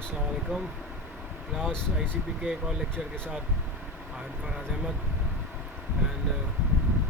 अस्सलाम वालेकुम class ICP के एक और लेक्चर के साथ आहिद फराज अहमद एंड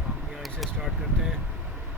हम यहाँ से स्टार्ट करते हैं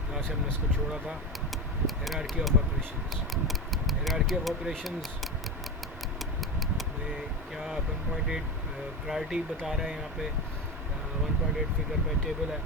जहाँ से हमने इसको छोड़ा था। हायरार्की ऑफ ऑपरेशंस में क्या 1.8 प्रायोरिटी बता रहे हैं यहाँ पे। 1.8 फिगर में टेबल है।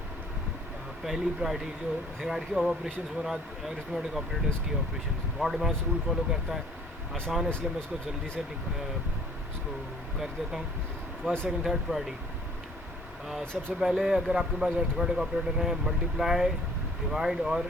पहली प्रायोरिटी जो hierarchy of operations Murad arithmetic operators की ऑपरेशंस बॉड मास रूल फॉलो करता है। आसान है इसलिए मैं इसको जल्दी से इसको कर देता हूँ। First second third priority. सबसे पहले अगर आपके पास अरिथमेटिक ऑपरेटर हैं मल्टीप्लाई डिवाइड और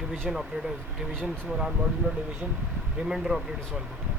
डिवीजन ऑपरेटर्स, डिवीजन से मुराद modular division remainder operator solve होता है।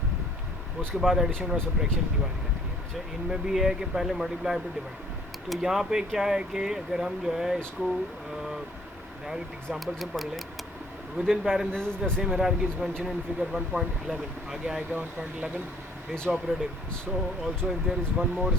उसके बाद एडिशन और सब्ट्रैक्शन की बारी रहती है। अच्छा, इनमें भी है कि पहले मल्टीप्लाई फिर डिवाइड। तो यहाँ पे क्या है कि अगर हम जो है इसको डायरेक्ट एग्जांपल से पढ़ लें, with in parenthesis the same hierarchy is mention in figure 1.11, आगे आएगा 1.11 is operative. So also if there is one more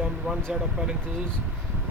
than one set of parenthesis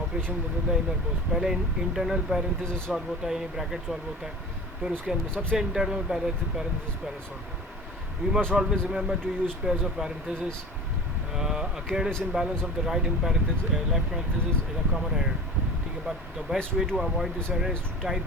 operation with the inner post. पहले internal parenthesis solve होता है, यानी bracket solve होता है, फिर उसके अंदर सबसे इंटरनल पैरेंथेसिस पहले सॉल्व होता है। We must always remember to use pairs of parenthesis. A careless imbalance of the right and left parenthesis is a common error. ठीक है, but the best way to avoid this error is to type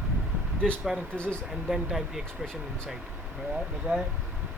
this parenthesis and then type the expression inside. बजाय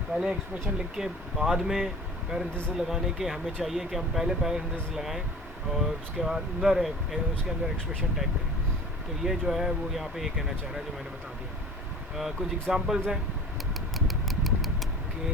पहले expression लिख के बाद में parenthesis लगाने के हमें चाहिए कि हम पहले पैरेंथेसिस लगाएं और उसके बाद उसके अंदर एक्सप्रेशन टाइप करें। तो ये जो है वो यहाँ पे ये कहना चाह रहा है जो मैंने बता दिया। कुछ एग्जांपल्स हैं कि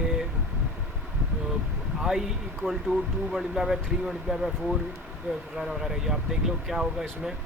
I equal to 2 multiply by 3 multiply by 4 वगैरह वगैरह। ये आप देख लो क्या होगा इसमें।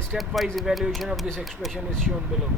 Step wise evaluation of this expression is shown below.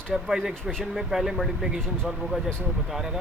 Step wise expression में पहले मल्टीप्लिकेशन सॉल्व होगा, जैसे वो बता रहा था।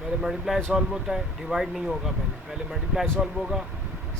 पहले मल्टीप्लाई सॉल्व होता है, डिवाइड नहीं होगा। पहले मल्टीप्लाई सॉल्व होगा,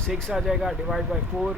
6 आ जाएगा, डिवाइड बाई 4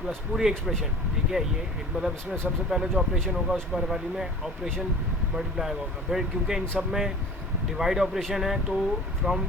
प्लस पूरी एक्सप्रेशन। ठीक है, ये मतलब इसमें सबसे पहले जो ऑपरेशन होगा उस पर वाली में ऑपरेशन मल्टीप्लाई होगा। फिर क्योंकि इन सब में डिवाइड ऑपरेशन है तो फ्रॉम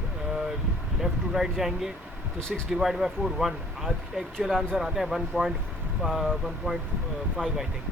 लेफ़्ट टू राइट जाएंगे, तो 6 डिवाइड बाई 4 1। आज एक्चुअल आंसर आता है 1.5 आई थिंक,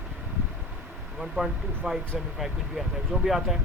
1.2575 कुछ भी आता है, जो भी आता है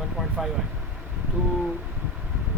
1.5 आए। तो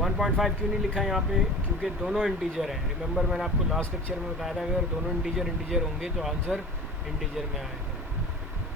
1.5 क्यों नहीं लिखा है यहाँ पे? क्योंकि दोनों इंटीजर हैं। रिमेंबर मैंने आपको लास्ट लेक्चर में बताया था अगर दोनों इंटीजर होंगे तो आंसर इंटीजर में आएगा।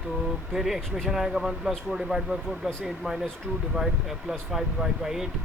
तो फिर एक्सप्रेशन आएगा 1 + 4 divide by 4 + 8 - 2 divide plus 5 divide by 8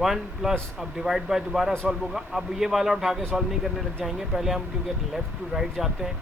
1 plus अब डिवाइड बाय दोबारा सॉल्व होगा। अब ये वाला उठा के सॉल्व नहीं करने लग जाएंगे, पहले हम क्योंकि लेफ़्ट टू राइट जाते हैं।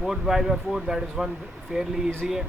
4 divide by 4 that is 1, Fairlie easy है।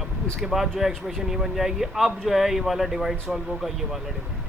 अब इसके बाद जो है एक्सप्रेशन ये बन जाएगी। अब जो है ये वाला डिवाइड सॉल्व होगा, ये वाला डिवाइड।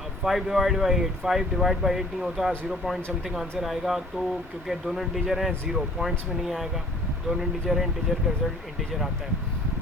अब 5 डिवाइड बाई 8, 5 डिवाइड बाई 8 नहीं होता, 0 पॉइंट समथिंग आंसर आएगा। तो क्योंकि दोनों इंटीजर हैं 0 पॉइंट्स में नहीं आएगा, दोनों इंटीजर हैं, इंटीजर का रिजल्ट इंटीजर आता है।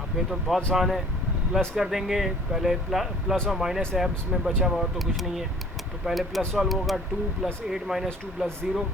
अब ये तो बहुत आसान है, प्लस कर देंगे। पहले प्लस और माइनस है, अब इसमें बचा हुआ तो कुछ नहीं है, तो पहले प्लस सॉल्व होगा। 2 + 8 - 2 + 0।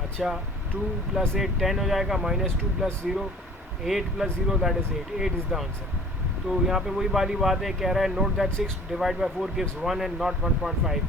अच्छा, 2 + 8 10 हो जाएगा, -2 + 0 8 + 0 that is 8 8 is the answer. तो यहाँ पे वही वाली बात है, कह रहा है note that 6 divide by 4 gives 1 and not 1.5।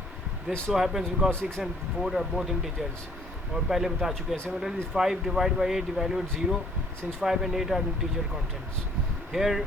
This so happens because 6 and 4 are both integers, और पहले बता चुके हैं। Similarly 5 divide by 8 evaluate 0 since 5 and 8 are integer constants. Here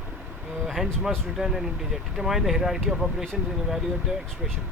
hence must return an integer. Determine the hierarchy of operations and evaluate the expression.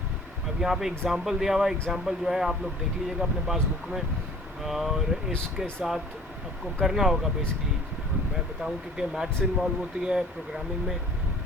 अब यहाँ पे example दिया हुआ है, एग्जांपल जो है आप लोग देख लीजिएगा अपने पास बुक में, और इसके साथ आपको करना होगा बेसिकली। मैं बताऊँ क्योंकि मैथ्स इन्वॉल्व होती है प्रोग्रामिंग में,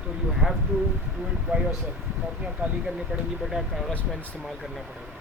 तो you have to do it by yourself. कॉपियाँ खाली करनी पड़ेंगी बेटा, कागज़ पेन इस्तेमाल करना पड़ेगा।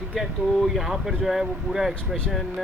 ठीक है, तो यहाँ पर जो है वो पूरा एक्सप्रेशन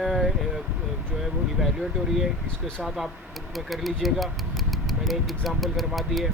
जो है वो इवैल्यूएट हो रही है, इसके साथ आप बुक में कर लीजिएगा। मैंने एक एग्जांपल करवा दी है।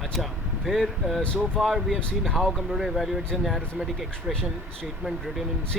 अच्छा, फिर so far we have seen how computer evaluates an arithmetic expression statement written in C,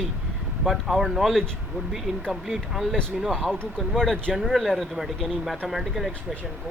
but our knowledge would be incomplete unless we know how to convert a general arithmetic यानी mathematical expression को,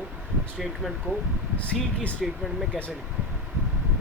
statement को C की statement में कैसे लिखते हैं।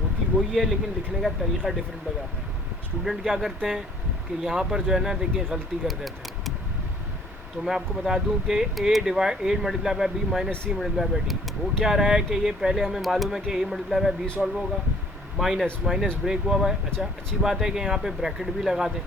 होती वही है लेकिन लिखने का तरीका डिफरेंट हो जाता है। स्टूडेंट क्या करते हैं कि यहाँ पर जो है ना, देखिए गलती कर देते हैं। तो मैं आपको बता दूं कि a multiply by b - c multiply by d, वो क्या रहा है कि ये पहले हमें मालूम है कि a multiply by b solve होगा, माइनस ब्रेक हुआ है। अच्छा, अच्छी बात है कि यहाँ पे ब्रैकेट भी लगा दें,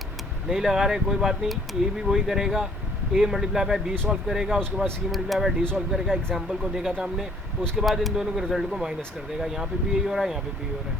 नहीं लगा रहे कोई बात नहीं, ये भी वही करेगा, A multiply by B solve करेगा, उसके बाद C multiply by D solve करेगा, एग्जाम्पल को देखा था हमने, उसके बाद इन दोनों के रिजल्ट को माइनस कर देगा। यहाँ पे भी यही हो रहा है, यहाँ पे भी हो रहा है।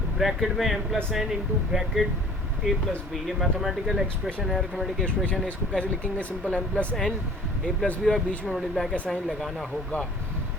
तो ब्रैकेट में m plus n into bracket a plus b, ये मैथमेटिकल एक्सप्रेशन है, अरिथमेटिक एक्सप्रेशन है। इसको कैसे लिखेंगे? Simple m plus n a plus b और बीच में मल्टीप्लाई का साइन लगाना होगा,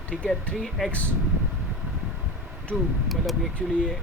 ठीक है। 3x2 मतलब एक्चुअली ये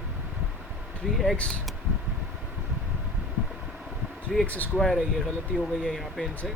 3x स्क्वायर है, ये गलती हो गई है यहाँ पे इनसे,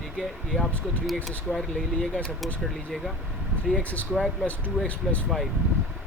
ठीक है। ये आप इसको 3x स्क्वायर ले लीजिएगा, सपोज कर लीजिएगा 3x square plus 2x plus 5।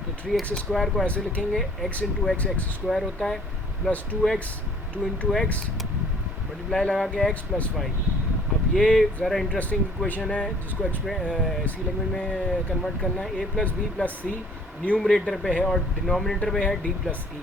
तो 3x स्क्वायर को ऐसे लिखेंगे, x into x x square होता है, plus 2x 2 into x multiply लगा के x प्लस 5। अब ये ज़रा इंटरेस्टिंग इक्वेशन है जिसको सी लैंग्वेज में कन्वर्ट करना है। a plus B plus C numerator पे है और डिनोमिनेटर पे है d प्लस ई।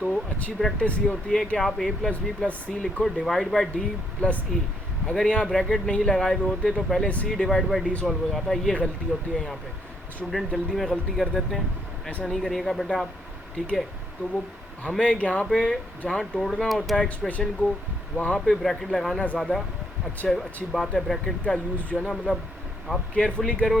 तो अच्छी प्रैक्टिस ये होती है कि आप a प्लस बी प्लस सी लिखो डिवाइड बाय d प्लस ई। अगर यहाँ ब्रैकेट नहीं लगाए हुए होते तो पहले c divide by d solve हो जाता है। ये गलती होती है यहाँ पे, स्टूडेंट जल्दी में गलती कर देते हैं, ऐसा नहीं करिएगा बेटा आप, ठीक है। तो वो हमें यहाँ पे जहाँ तोड़ना होता है एक्सप्रेशन को वहाँ पे ब्रैकेट लगाना ज़्यादा अच्छी बात है। ब्रैकेट का यूज़ जो है ना, मतलब आप केयरफुली करो,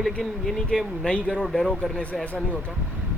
लेकिन ये नहीं कि नहीं करो, डरो करने से, ऐसा नहीं होता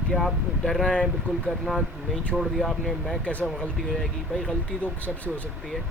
कि आप डर रहे हैं बिल्कुल करना नहीं छोड़ दिया आपने, मैं कैसा गलती हो जाएगी। भाई गलती तो सबसे हो सकती है,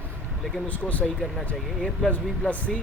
लेकिन उसको सही करना चाहिए। a plus B plus c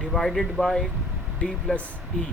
divided by d plus e.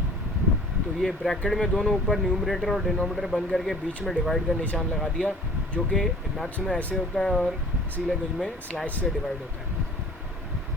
तो ये ब्रैकेट में दोनों ऊपर न्यूमरेटर और डिनोमिनेटर बंद करके बीच में डिवाइड का निशान लगा दिया, जो कि मैथ्स में ऐसे होता है और सी लैंग्वेज में स्लैश से डिवाइड होता है।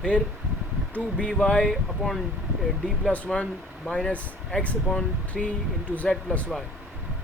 फिर 2by upon d plus 1 minus X upon 3 into Z plus Y.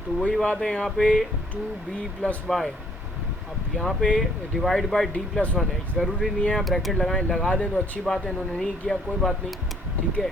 तो वही बात है यहाँ पे 2b प्लस वाई। अब यहाँ पे डिवाइड बाय d प्लस 1 है, ज़रूरी नहीं है आप ब्रैकेट लगाएं, लगा दें तो अच्छी बात है, इन्होंने नहीं किया कोई बात नहीं, ठीक है।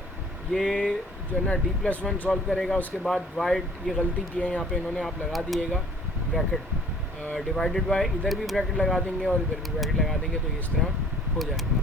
ये जो है ना d प्लस 1 सॉल्व करेगा, उसके बाद y, ये गलती की है यहाँ पे इन्होंने, आप लगा दिएगा ब्रैकेट डिवाइडेड बाय, इधर भी ब्रैकेट लगा देंगे और इधर भी ब्रैकेट लगा देंगे, तो इस तरह हो जाएगा।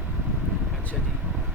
अच्छा जी,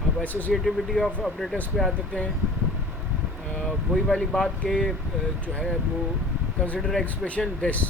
अब एसोसिएटिविटी ऑफ ऑपरेटर्स पे आ जाते हैं। वही वाली बात के जो है वो कंसिडर एक्सप्रेशन दिस।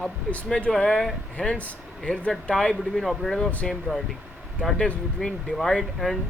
अब इसमें जो है hence here the tie between operators of same priority, that is between divide and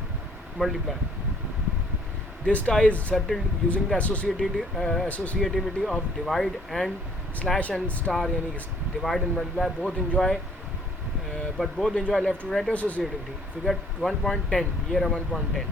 multiply. This tie is settled using the associativity of divide and slash and star, यानी divide and multiply both enjoy but both enjoy left to right associativity. Figure 1.10, year 1.10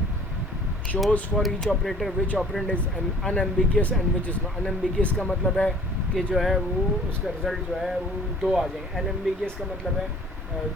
shows for each operator which operand is unambiguous and which is not. Unambiguous का मतलब है कि जो है वो उसका result जो है वो 2 आ जाए। unambiguous का मतलब है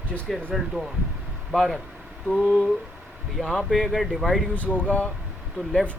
जिसके रिजल्ट 2 आए। 12। तो यहाँ पे अगर डिवाइड यूज़ होगा तो लेफ़्ट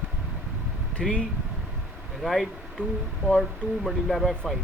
3 राइट 2 और 2 मल्टीप्लाई बाय 5।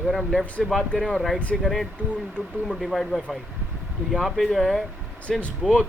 अगर हम लेफ़्ट से बात करें और राइट से करें 2 इंटू 2 डिवाइड बाय 5। तो यहाँ पे जो है सिंस बोथ,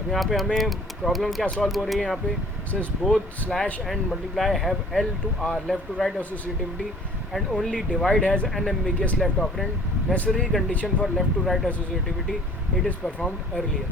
अब यहाँ पे हमें प्रॉब्लम क्या सॉल्व हो रही है यहाँ पे, since both slash and multiply have L to R left to right associativity and only divide has unambiguous left operand, necessary condition for left to right associativity, it is performed earlier,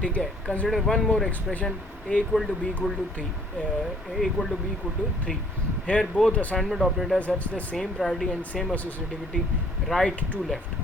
ठीक है। Consider one more expression a equal to b equal to 3 here both assignment operators have the same priority and same associativity right to left.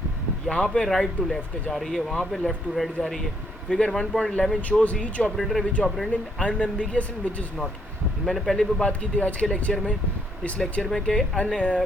यहाँ पे right to left जा रही है, वहाँ पे left to right जा रही है। Figure 1.11 shows each operator which operand in unambiguous and which is not. मैंने पहले भी बात की थी आज के लेक्चर में, इस लेक्चर में कि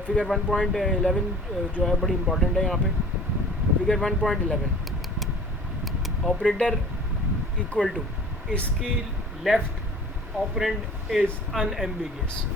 फिगर 1.11 जो है बड़ी इंपॉर्टेंट है यहाँ पे। फिगर 1.11 ऑपरेटर इक्वल टू, इसकी left operand is unambiguous,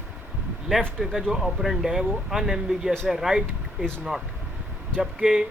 left का जो ऑपरेंड है वो अनएम्बिगियस है, राइट इज़ नॉट। जबकि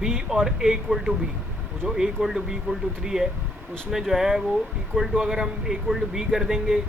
b और a इक्वल टू बी, वो जो a equal to b equal to 3 है उसमें जो है वो इक्वल टू, अगर हम a इक्वल टू बी कर देंगे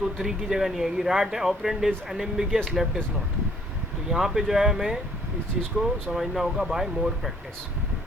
तो 3 की जगह नहीं आएगी। Right operand is unambiguous, left is not. तो यहाँ पे जो है हमें इस चीज़ को समझना होगा बाय मोर प्रैक्टिस।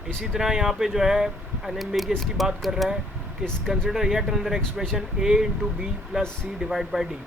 इसी तरह यहाँ पे जो है अनएम्बिगियस की बात कर रहा है कि consider yet another expression a into b plus c divide by d.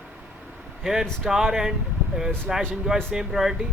Here star and slash enjoy same priority.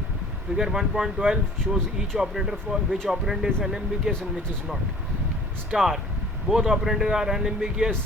Figure 1.12 shows each operator for which operand is unambiguous and which is not. Star, both operands are unambiguous,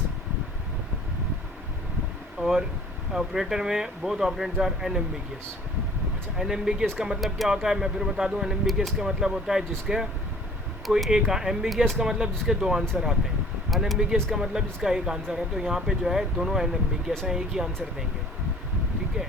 और operator में both operands are unambiguous। अच्छा, unambiguous का मतलब क्या होता है मैं फिर बता दूं। unambiguous का मतलब होता है जिसके कोई एक, ambiguous का मतलब जिसके 2 आंसर आते हैं। अनएम्बिगियस का मतलब इसका एक आंसर है, तो यहाँ पे जो है दोनों अनएम्बिगियस हैं, एक ही आंसर देंगे। ठीक है,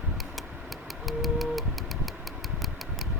तो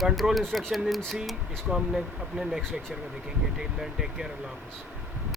कंट्रोल इंस्ट्रक्शन इन सी इसको हमने अपने नेक्स्ट लेक्चर में देखेंगे। टेक केयर, अल्लाह हाफ़िज़।